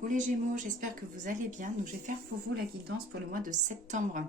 Coucou les Gémeaux, j'espère que vous allez bien. Donc je vais faire pour vous la guidance pour le mois de septembre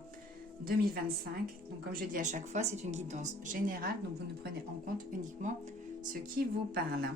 2025. Donc comme je dis à chaque fois, c'est une guidance générale, donc vous ne prenez en compte uniquement ce qui vous parle.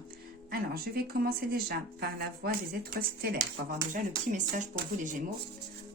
Alors je vais commencer déjà par la voix des êtres stellaires pour avoir déjà le petit message pour vous les Gémeaux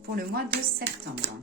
pour le mois de septembre. Alors,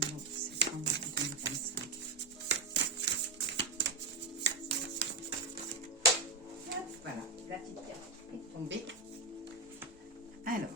Gémeaux, septembre 2025. Voilà, la petite carte est tombée. Alors,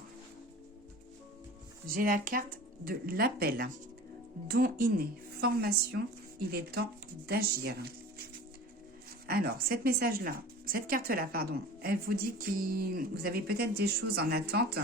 j'ai la carte de l'appel, don inné, formation, il est temps d'agir. Alors, cette carte-là, pardon, elle vous dit que vous avez peut-être des choses en attente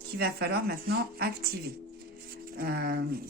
qu'il va falloir maintenant activer.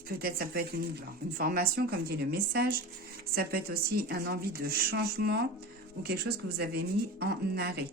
Peut-être ça peut être une formation, comme dit le message. Ça peut être aussi un envie de changement ou quelque chose que vous avez mis en arrêt.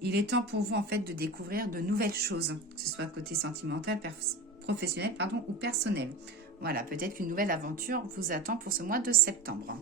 Il est temps pour vous, en fait, de découvrir de nouvelles choses, que ce soit côté sentimental, professionnel, ou personnel. Voilà, peut-être qu'une nouvelle aventure vous attend pour ce mois de septembre.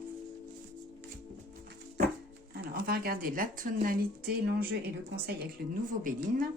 Alors, on va regarder la tonalité, l'enjeu et le conseil avec le nouveau Béline.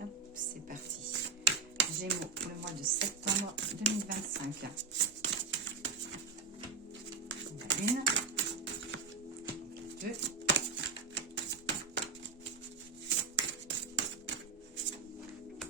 Hop, c'est parti. Gémeaux pour le mois de septembre 2025. Une, deux,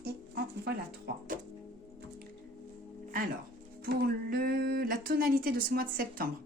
et en voilà 3. Alors, pour la tonalité de ce mois de septembre,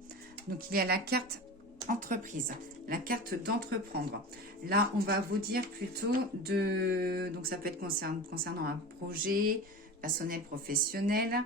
donc il y a la carte entreprise, la carte d'entreprendre. Là, on va vous dire plutôt donc ça peut être concernant un projet personnel, professionnel,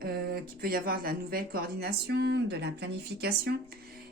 qu'il peut y avoir de la nouvelle coordination, de la planification.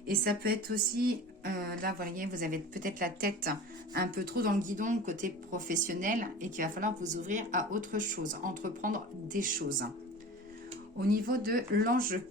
Et ça peut être aussi, là, vous voyez, vous avez peut-être la tête un peu trop dans le guidon côté professionnel et qu'il va falloir vous ouvrir à autre chose, entreprendre des choses. Au niveau de l'enjeu,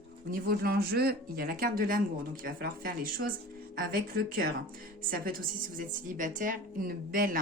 il y a la carte de l'amour. Donc, il va falloir faire les choses avec le cœur. Ça peut être aussi, si vous êtes célibataire, une belle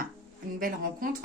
rencontre.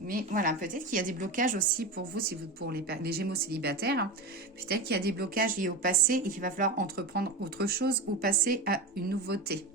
Mais voilà, peut-être qu'il y a des blocages aussi pour vous, pour les Gémeaux célibataires. Peut-être qu'il y a des blocages liés au passé et qu'il va falloir entreprendre autre chose ou passer à une nouveauté.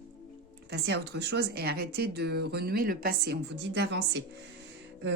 Passer à autre chose et arrêter de renouer le passé. On vous dit d'avancer.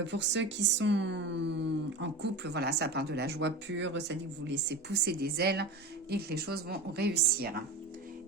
Pour ceux qui sont en couple, voilà, ça parle de la joie pure, ça dit que vous laissez pousser des ailes et que les choses vont réussir.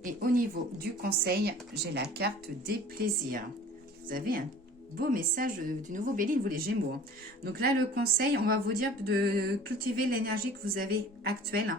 Et au niveau du conseil, j'ai la carte des plaisirs. Vous avez un beau message du nouveau Béline, vous les Gémeaux. Donc là, le conseil, on va vous dire de cultiver l'énergie que vous avez actuelle.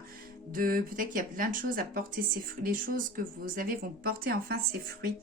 Peut-être qu'il y a plein de choses à porter ses fruits. Les choses que vous avez vont porter enfin ses fruits.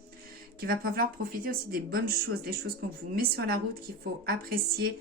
Qu'il va falloir profiter aussi des bonnes choses, des choses qu'on vous met sur la route, qu'il faut apprécier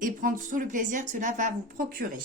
et prendre tout le plaisir que cela va vous procurer.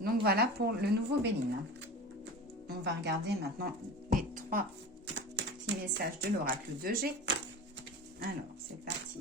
Donc voilà pour le nouveau Béline. On va regarder maintenant les 3 petits messages de l'oracle de G. Alors, c'est parti.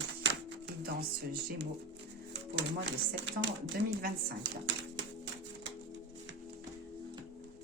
Guidance Gémeaux pour le mois de septembre 2025.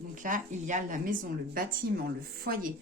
Donc là, il y a la maison, le bâtiment, le foyer.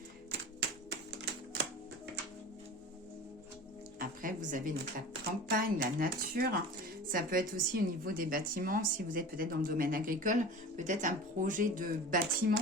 Après, vous avez donc la campagne, la nature. Ça peut être aussi au niveau des bâtiments, si vous êtes peut-être dans le domaine agricole, peut-être un projet de bâtiment,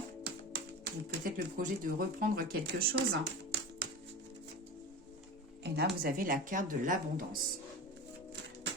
ou peut-être le projet de reprendre quelque chose. Et là, vous avez la carte de l'abondance.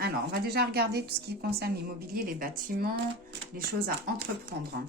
Alors, on va déjà regarder tout ce qui concerne l'immobilier, les bâtiments, les choses à entreprendre.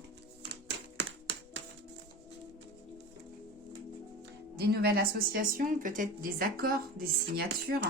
Des nouvelles associations, peut-être des accords, des signatures,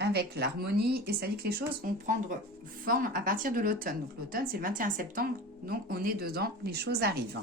avec l'harmonie. Et ça dit que les choses vont prendre forme à partir de l'automne. Donc l'automne, c'est le 21 septembre, donc on est dedans, les choses arrivent.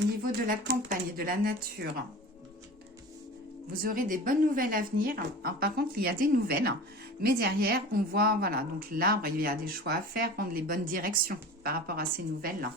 Au niveau de la campagne et de la nature, vous aurez des bonnes nouvelles à venir. Alors, par contre, il y a des nouvelles, mais derrière, on voit, voilà, donc là, il y a des choix à faire, prendre les bonnes directions par rapport à ces nouvelles-là.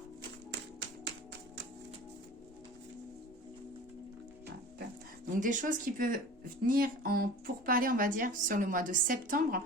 Donc, des choses qui peuvent venir pour parler, on va dire, sur le mois de septembre,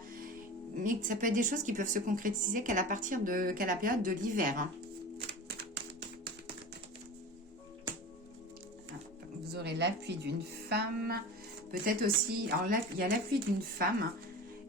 mais ça peut être des choses qui peuvent se concrétiser qu'à la période de l'hiver. Vous aurez l'appui d'une femme, peut-être aussi, alors là, il y a l'appui d'une femme,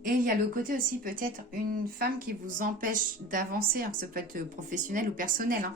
et il y a le côté aussi peut-être une femme qui vous empêche d'avancer, ça peut être professionnel ou personnel,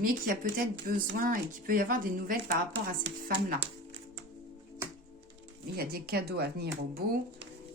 mais qui a peut-être besoin et qui peut y avoir des nouvelles par rapport à cette femme-là. il y a des cadeaux à venir au bout.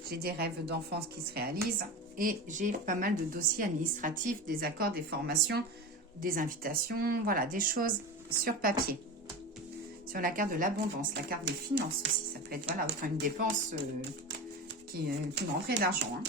J'ai des rêves d'enfance qui se réalisent. Et j'ai pas mal de dossiers administratifs, des accords, des formations, des invitations, voilà, des choses sur papier. Sur la carte de l'abondance, la carte des finances aussi, ça peut être, voilà, autant une dépense qu'une rentrée d'argent. Hein.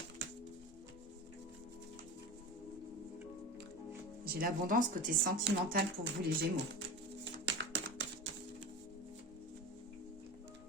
J'ai l'abondance côté sentimental pour vous les Gémeaux.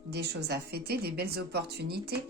Des choses à fêter, des belles opportunités.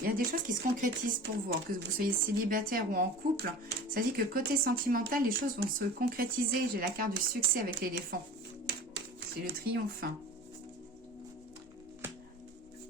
Il y a des choses qui se concrétisent pour vous, que vous soyez célibataire ou en couple. Ça dit que côté sentimental, les choses vont se concrétiser. J'ai la carte du succès avec l'éléphant. C'est le triomphe.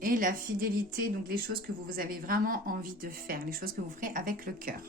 Et la fidélité, donc les choses que vous avez vraiment envie de faire, les choses que vous ferez avec le cœur.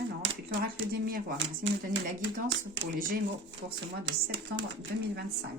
Alors, ensuite, l'oracle des miroirs. Merci de me donner la guidance pour les Gémeaux pour ce mois de septembre 2025.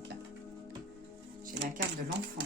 J'ai la carte de l'enfant.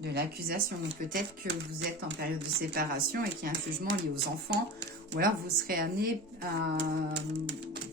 De l'accusation. Donc peut-être que vous êtes en période de séparation et qu'il y a un jugement lié aux enfants. Ou alors vous serez amené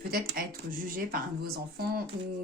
peut-être à être jugé par un de vos enfants. Ou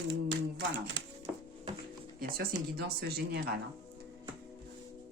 voilà. Bien sûr, c'est une guidance générale. Hein.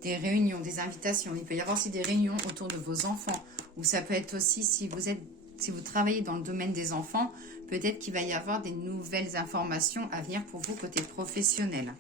Des réunions, des invitations. Il peut y avoir aussi des réunions autour de vos enfants. Ou ça peut être aussi si vous travaillez dans le domaine des enfants, peut-être qu'il va y avoir des nouvelles informations à venir pour vous côté professionnel.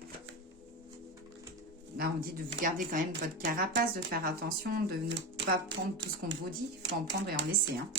Là, on dit de vous garder quand même votre carapace, de faire attention, de ne pas prendre tout ce qu'on vous dit. Il faut en prendre et en laisser. Hein.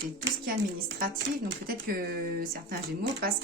J'ai tout ce qui est administratif. Donc, peut-être que certains Gémeaux passent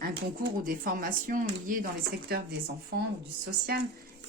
un concours ou des formations liées dans les secteurs des enfants ou du social.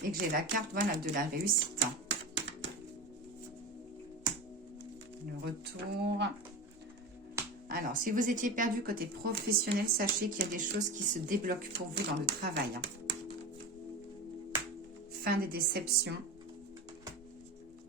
Et que j'ai la carte voilà, de la réussite. Hein. Le retour. Alors, si vous étiez perdu côté professionnel, sachez qu'il y a des choses qui se débloquent pour vous dans le travail. Fin des déceptions.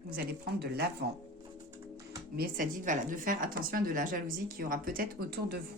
Vous allez prendre de l'avant. Mais ça dit voilà, de faire attention à de la jalousie qui aura peut-être autour de vous.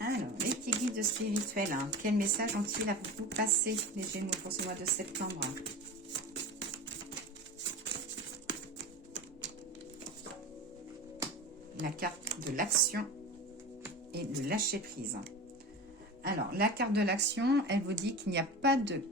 Alors, les petits guides spirituels, hein. Quel message ont-ils à vous passer, les Gémeaux, pour ce mois de septembre? La carte de l'action et le lâcher prise. Alors, la carte de l'action, elle vous dit qu'il n'y a pas de...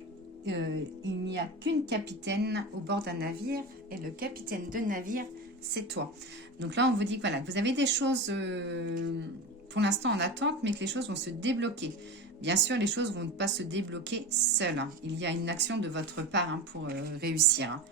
il n'y a qu'une capitaine au bord d'un navire et le capitaine de navire, c'est toi. Donc là, on vous dit que, voilà, que vous avez des choses pour l'instant en attente, mais que les choses vont se débloquer. Bien sûr, les choses ne vont pas se débloquer seules. Hein. Il y a une action de votre part hein, pour réussir.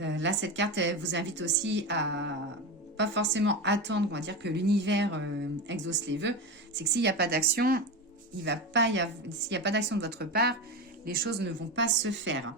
Hein. Là, cette carte, elle vous invite aussi à... pas forcément attendre, on va dire que l'univers exauce les vœux, c'est que s'il n'y a pas d'action, s'il n'y a pas d'action de votre part, les choses ne vont pas se faire.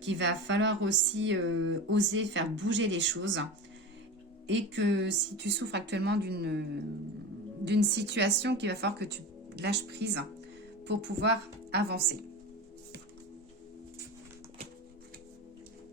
Qu'il va falloir aussi oser faire bouger les choses et que si tu souffres actuellement d'une situation, qu'il va falloir que tu lâches prise pour pouvoir avancer.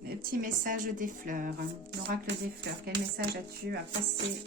Le petit message des fleurs, l'oracle des fleurs. Quel message as-tu à passer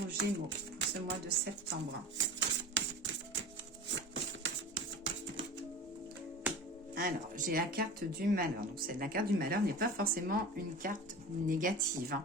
aux Gémeaux pour ce mois de septembre? Alors, j'ai la carte du malheur. Donc, la carte du malheur n'est pas forcément une carte négative. Hein.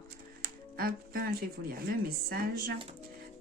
Hop, je vais vous lire le message.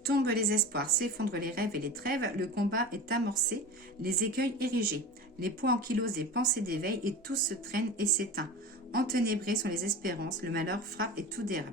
Tombent les espoirs, s'effondrent les rêves et les trêves. Le combat est amorcé, les écueils érigés. Les poids ankylosés, pensées d'éveil et tout se traîne et s'éteint. Enténébrées sont les espérances, le malheur frappe et tout dérape.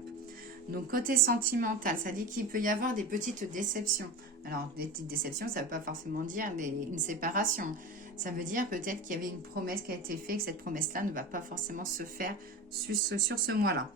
Donc, côté sentimental, ça dit qu'il peut y avoir des petites déceptions. Alors, des petites déceptions, ça ne veut pas forcément dire une séparation. Ça veut dire peut-être qu'il y avait une promesse qui a été faite, que cette promesse-là ne va pas forcément se faire sur ce mois-là.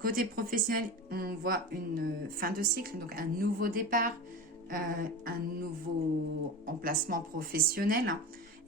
Côté professionnel, on voit une fin de cycle, donc un nouveau départ, un nouveau emplacement professionnel.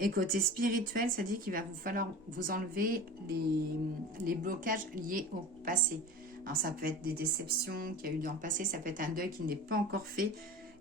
Et côté spirituel, ça dit qu'il va vous falloir vous enlever les blocages liés au passé. Alors ça peut être des déceptions qu'il y a eu dans le passé, ça peut être un deuil qui n'est pas encore fait.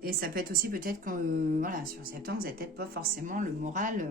Et ça peut être aussi peut-être que voilà, sur septembre, vous n'avez peut-être pas forcément le moral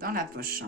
dans la poche.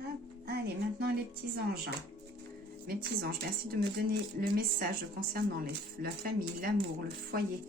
Hop, allez, maintenant les petits anges. Mes petits anges, merci de me donner le message concernant la famille, l'amour, le foyer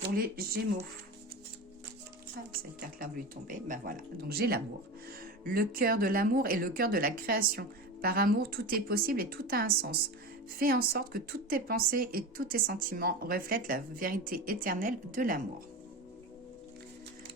pour les Gémeaux. Hop, cette carte-là voulait tomber. Ben voilà, donc j'ai l'amour, Le cœur de l'amour est le cœur de la création. Par amour, tout est possible et tout a un sens. Fais en sorte que toutes tes pensées et tous tes sentiments reflètent la vérité éternelle de l'amour.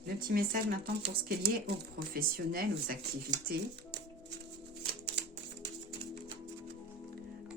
Le petit message maintenant pour ce qui est lié aux professionnels, aux activités.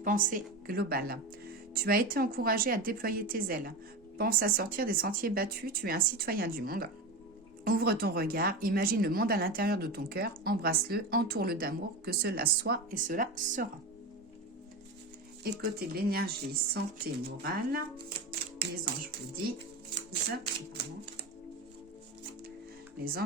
Pensée globale. Tu as été encouragé à déployer tes ailes. Pense à sortir des sentiers battus, tu es un citoyen du monde. Ouvre ton regard, imagine le monde à l'intérieur de ton cœur, embrasse-le, entoure-le d'amour, que cela soit et cela sera. Et côté de l'énergie, santé, morale, les anges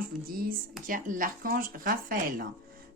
vous disent, qu'il y a l'archange Raphaël.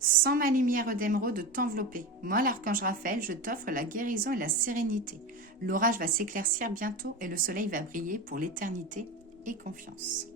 Sans ma lumière d'émeraude t'envelopper. Moi, l'archange Raphaël, je t'offre la guérison et la sérénité. L'orage va s'éclaircir bientôt et le soleil va briller pour l'éternité et confiance.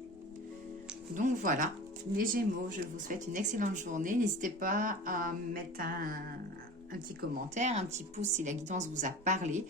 Donc voilà, les Gémeaux, je vous souhaite une excellente journée. N'hésitez pas à mettre un petit commentaire, un petit pouce si la guidance vous a parlé.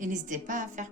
Et n'hésitez pas à faire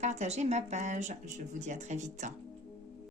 partager ma page. Je vous dis à très vite.